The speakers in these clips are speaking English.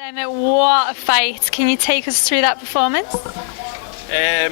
McDermott, what a fight. Can you take us through that performance? I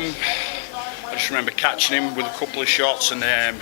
just remember catching him with a couple of shots, and the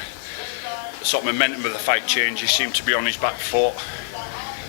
sort of momentum of the fight changed. He seemed to be on his back foot.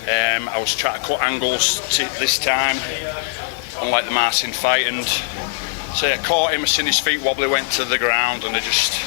I was trying to cut angles this time, unlike the Marcin fight, and so I caught him. I seen his feet wobbly, went to the ground, and I just,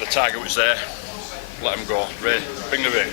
the target was there. Let him go. Bring the ring.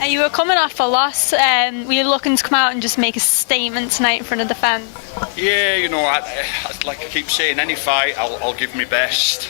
And you were coming off a loss. Were you looking to come out and just make a statement tonight in front of the fans? Yeah, like I keep saying, any fight, I'll give my best.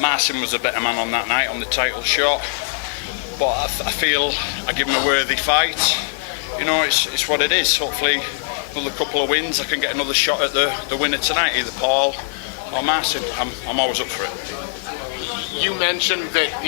Marcin was a better man on that night on the title shot, but I feel I give him a worthy fight. It's what it is. Hopefully, another couple of wins, I can get another shot at the winner tonight, either Paul or Marcin. I'm always up for it. You mentioned that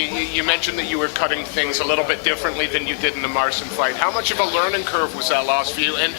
you were cutting things a little bit differently than you did in the Marcin fight. How much of a learning curve was that loss for you? And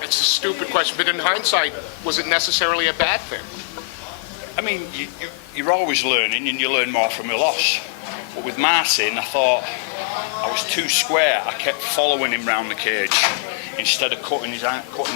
it's a stupid question, but in hindsight, was it necessarily a bad thing? I mean, you're always learning, and you learn more from a loss. But with Marcin, I thought I was too square. I kept following him round the cage instead of cutting the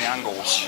angles.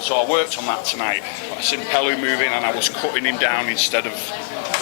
So I worked on that tonight. I seen Pelu moving, and I was cutting him down instead of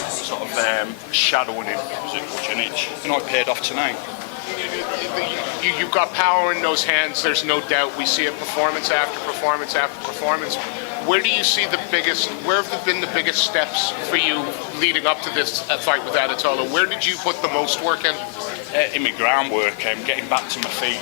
sort of shadowing him. And it paid off tonight. You've got power in those hands, there's no doubt. We see it performance after performance after performance. Where do you see where have been the biggest steps for you leading up to this fight with Adetola? Where did you put the most work in? In my groundwork, getting back to my feet.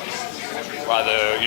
Rather,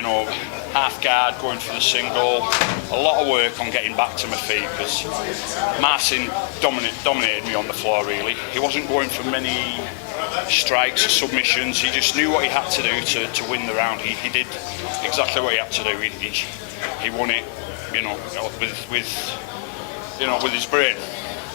half guard, going for the single. A lot of work on getting back to my feet, because Marcin dominated me on the floor, really. He wasn't going for many strikes or submissions. He just knew what he had to do to win the round. He did exactly what he had to do. He won it, with his brain,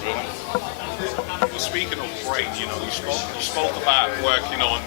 really. Well, speaking of brain, you spoke about working on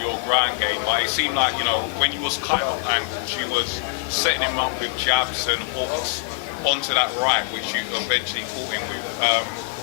your ground game, but it seemed like, when you was cutting up angles, you was setting him up with jabs and hooks onto that right, which you eventually caught him with.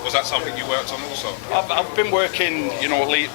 Was that something you worked on also? I've been working,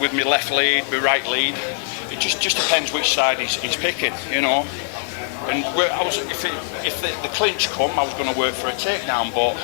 with my left lead, my right lead. It just depends which side he's picking, And if the clinch come, I was going to work for a takedown, but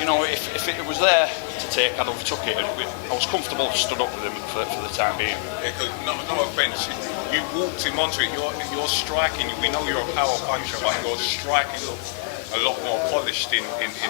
if it was there to take, I'd have took it. And I was comfortable, stood up with him for the time being. Yeah, no offense, you walked him onto it. You're striking. We know you're a power puncher, but you're striking a lot more polished in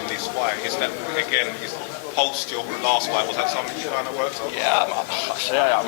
this fight. Is that, again, post your last fight, was that something you kind of worked on? Yeah,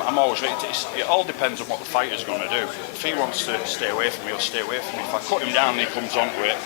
I'm always ready. It all depends on what the fighter's going to do. If he wants to stay away from me, he'll stay away from me. If I cut him down and he comes onto it,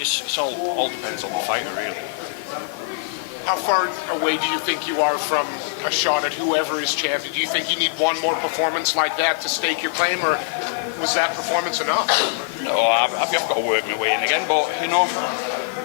it's all depends on the fighter, really. How far away do you think you are from a shot at whoever is champion? Do you think you need one more performance like that to stake your claim, or was that performance enough? No, I've got to work my way in again, but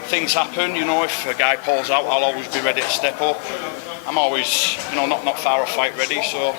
things happen. If a guy pulls out, I'll always be ready to step up. I'm always, not far off fight ready, so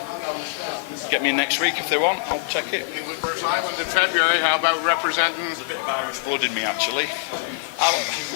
get me in next week if they want, I'll take it. England versus Ireland in February, how about representing? There's a bit of Irish blood in me, actually.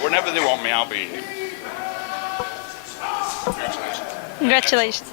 Whenever they want me, I'll be here. Congratulations.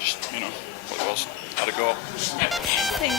Just, what it was. Had a go. Thank you.